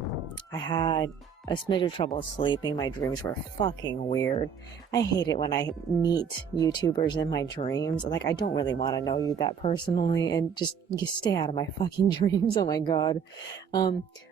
had a smidge of trouble sleeping. My dreams were fucking weird. I hate it when I meet YouTubers in my dreams. Like, I don't really want to know you that personally, and just stay out of my fucking dreams. Oh my god.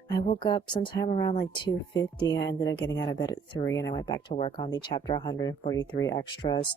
I woke up sometime around like 2:50. I ended up getting out of bed at 3, and I went back to work on the chapter 143 extras.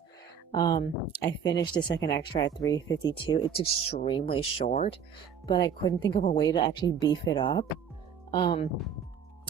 I finished the second extra at 3:52. It's extremely short, but I couldn't think of a way to actually beef it up.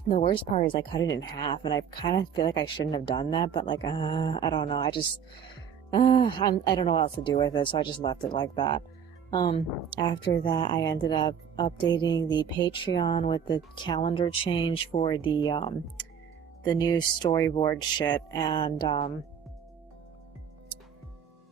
The worst part is I cut it in half, and I kind of feel like I shouldn't have done that, but like, I don't know. I don't know what else to do with it, so I just left it like that. After that, I ended up updating the Patreon with the calendar change for the new storyboard shit, and,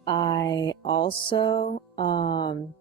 I also,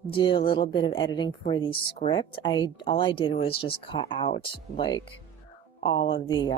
did a little bit of editing for the script. All I did was just cut out, like, all of the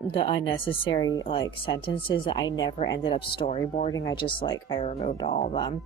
unnecessary, like, sentences that I never ended up storyboarding. I removed all of them.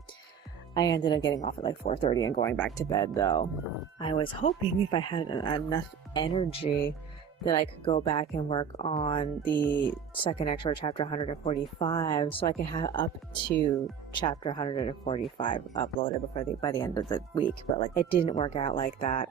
I ended up getting off at like 4:30 and going back to bed, though. I was hoping if I had enough energy that I could go back and work on the second extra, chapter 145, so I can have up to chapter 145 uploaded by the end of the week, but like it didn't work out like that.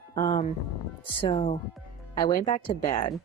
So I went back to bed.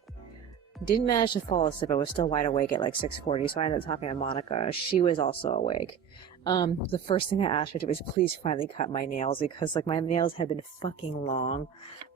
Didn't manage to fall asleep. I was still wide awake at like 6:40, so I ended up talking to Monica. She was also awake. The first thing I asked her to do was please finally cut my nails, because like my nails had been fucking long,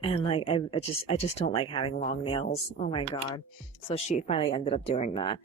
and like I just don't like having long nails. Oh my god. So she finally ended up doing that.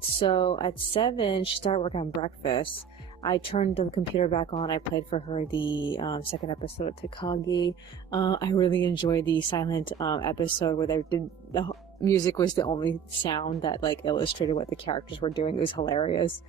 So at 7 she started working on breakfast. I turned the computer back on. I played for her the second episode of Takagi. I really enjoyed the silent episode where the music was the only sound that like illustrated what the characters were doing. It was hilarious.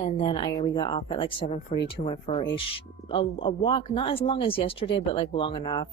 And then we got off at like 7:42, went for a walk, not as long as yesterday, but like long enough.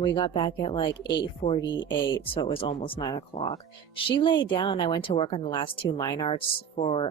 We got back at like 8:48, so it was almost 9 o'clock. She laid down. I went to work on the last 2 line arts for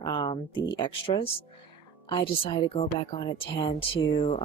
the extras. I decided to go back on at 10 to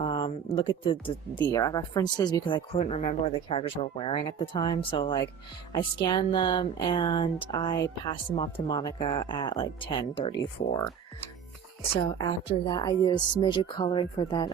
look at the references, because I couldn't remember what the characters were wearing at the time. So like I scanned them and I passed them off to Monica at like 10:34. So after that, I did a smidge of coloring for that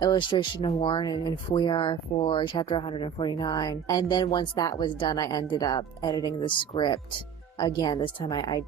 illustration of Warren and Fouillard for chapter 149. And then once that was done, I ended up editing the script again. This time I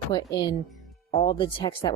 put in all the text that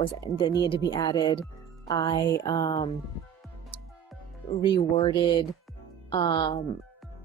needed to be added. I reworded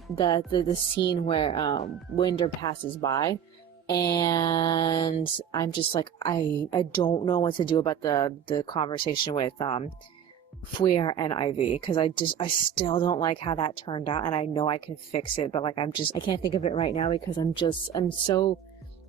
the scene where Winder passes by, and I'm just like, I don't know what to do about the conversation with Fuir and Ivy, because I still don't like how that turned out, and I know I can fix it, but like I can't think of it right now because I'm so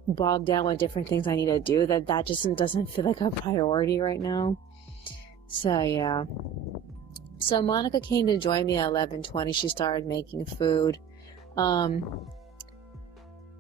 bogged down with different things I need to do that just doesn't feel like a priority right now. So yeah. So Monica came to join me at 11:20. She started making food.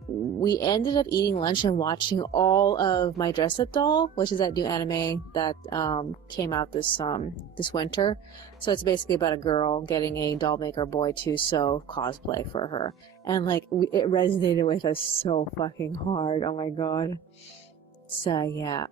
We ended up eating lunch and watching all of My Dress Up Doll, which is that new anime that came out this winter. So it's basically about a girl getting a doll maker boy to sew cosplay for her, and like it resonated with us so fucking hard. Oh my god. So yeah,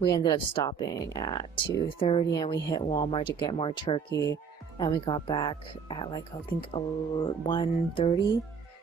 we ended up stopping at 2:30, and we hit Walmart to get more turkey, and we got back at like I think 1:30.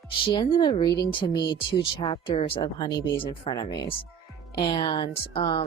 She ended up reading to me 2 chapters of Honeybees in front of me. And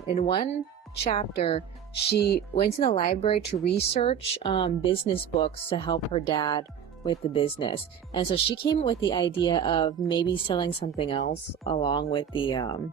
in one chapter, she went to the library to research business books to help her dad with the business. And so she came up with the idea of maybe selling something else along with the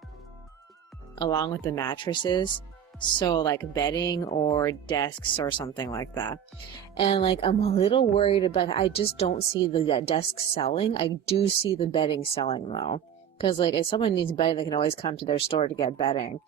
mattresses. So like bedding or desks or something like that. And like I'm a little worried about I just don't see the desk selling. I do see the bedding selling though, because like if someone needs bedding, they can always come to their store to get bedding.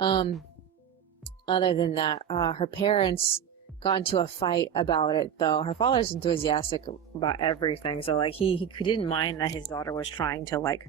Other than that, her parents got into a fight about it though. Her father's enthusiastic about everything, so like he didn't mind that his daughter was trying to like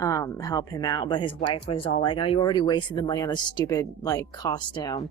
help him out, but his wife was all like, oh, you already wasted the money on the stupid like costume.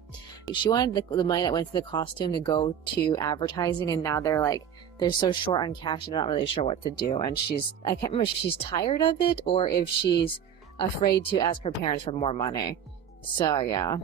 She wanted the money that went to the costume to go to advertising, and now they're so short on cash, they're not really sure what to do. And I can't remember if she's tired of it or if she's afraid to ask her parents for more money. So yeah.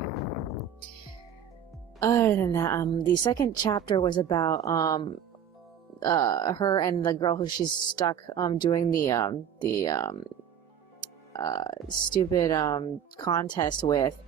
Other than that, the second chapter was about her and the girl who she's stuck doing the stupid contest with,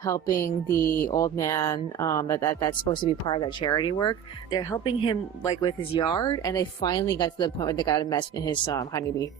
helping the old man that's supposed to be part of their charity work. They're helping him like with his yard, and they finally got to the point where they got a mess in his honeybee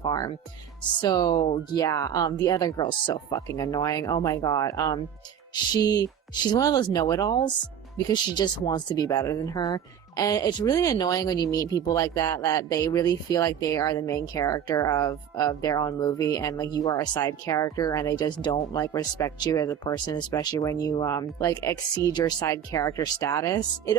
farm. So yeah, the other girl's so fucking annoying. Oh my god. She's one of those know-it-alls because she just wants to be better than her. And it's really annoying when you meet people like that they really feel like they are the main character of their own movie, and like you are a side character, and they just don't like respect you as a person, especially when you like exceed your side character status. It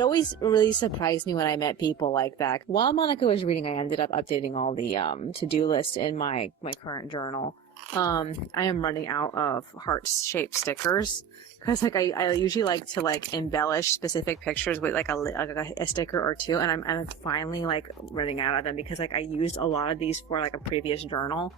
always really surprised me when I met people like that. While Monica was reading, I ended up updating all the to-do lists in my current journal. I am running out of heart-shaped stickers. Because like I usually like to like embellish specific pictures with like a sticker or two, and I'm finally like running out of them because like I used a lot of these for like a previous journal,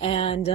and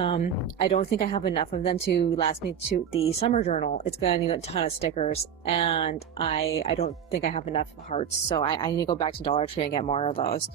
I don't think I have enough of them to last me to the summer journal. It's gonna need a ton of stickers, and I don't think I have enough hearts, so I need to go back to Dollar Tree and get more of those.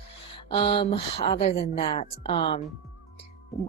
Other than that,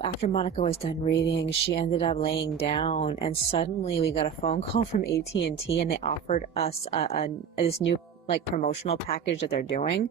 after Monica was done reading, she ended up laying down, and suddenly we got a phone call from AT&T, and they offered us this new like promotional package that they're doing.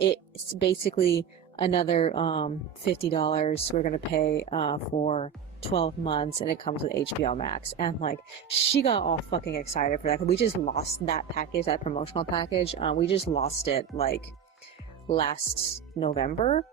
It's basically another $50 we're gonna pay for 12 months, and it comes with HBO Max. And like she got all fucking excited for that, because we just lost that package, that promotional package. We just lost it like last November.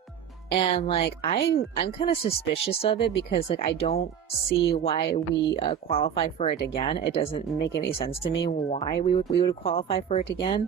And like I'm kind of suspicious of it because like I don't see why we qualify for it again. It doesn't make any sense to me why we would qualify for it again.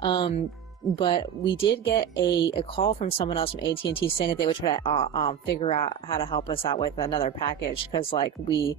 But we did get a call from someone else from AT&T saying that they would try to figure out how to help us out with another package, because like we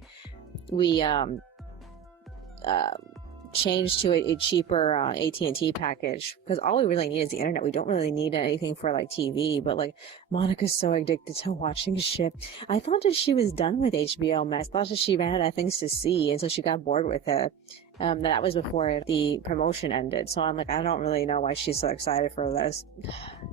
changed to a cheaper AT&T package, because all we really need is the internet. We don't really need anything for like TV, but like Monica's so addicted to watching shit. I thought that she was done with HBO Max. I thought that she ran out of things to see, and so she got bored with it. That was before the promotion ended, so I'm like, I don't really know why she's so excited for this.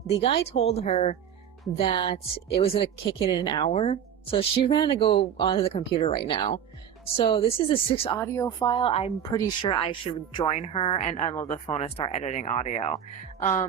The guy told her that it was going to kick in an hour, So she ran to go onto the computer right now. So this is a 6 audio file. I'm pretty sure I should join her and unload the phone and start editing audio.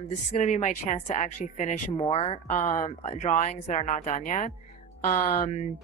This is going to be my chance to actually finish more drawings that are not done yet. I'm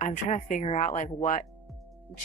trying to figure out like what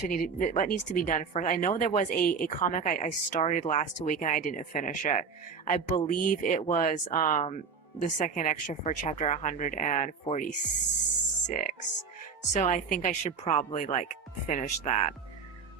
needs to be done first. I know there was a comic I started last week and I didn't finish it. I believe it was the second extra for chapter 146. So I think I should probably like finish that.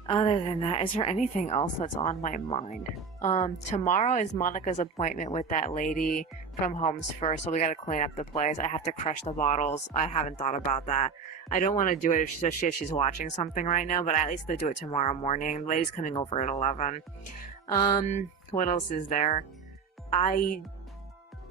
Other than that, is there anything else that's on my mind? Tomorrow is Monica's appointment with that lady from Homes First, so we gotta clean up the place. I have to crush the bottles. I haven't thought about that. I don't want to do it if she's watching something right now, but at least they'll do it tomorrow morning. The lady's coming over at 11. What else is there? I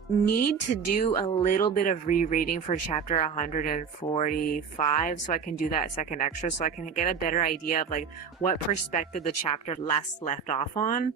need to do a little bit of rereading for chapter 145 so I can do that second extra, so I can get a better idea of like what perspective the chapter last left off on,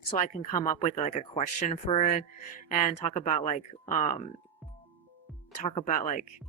so I can come up with like a question for it and talk about like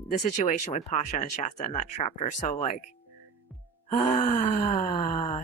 the situation with Pasha and Shasta in that chapter. So like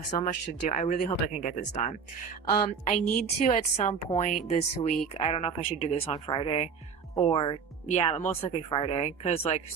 so much to do. I really hope I can get this done. I need to at some point this week, I don't know if I should do this on Friday or yeah, most likely Friday, because like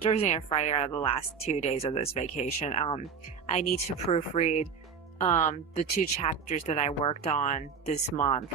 Thursday and Friday are the last 2 days of this vacation. I need to proofread the 2 chapters that I worked on this month,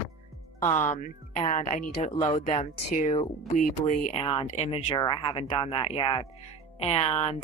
and I need to load them to Weebly and Imager. I haven't done that yet. And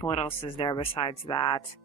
what else is there besides that?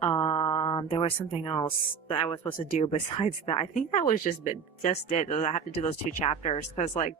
There was something else that I was supposed to do besides that. I think that was just it. I have to do those 2 chapters because like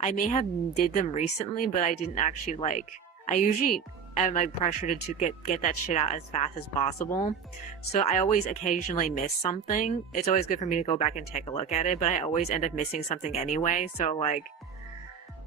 I may have did them recently, but I didn't actually like. I usually am like pressured to get that shit out as fast as possible, so I always occasionally miss something. It's always good for me to go back and take a look at it, but I always end up missing something anyway. So like.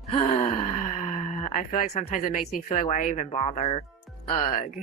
I feel like sometimes it makes me feel like why even bother. Ugh.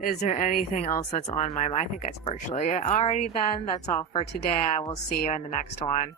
Is there anything else that's on my mind? I think that's virtually it. Alrighty then, that's all for today. I will see you in the next one.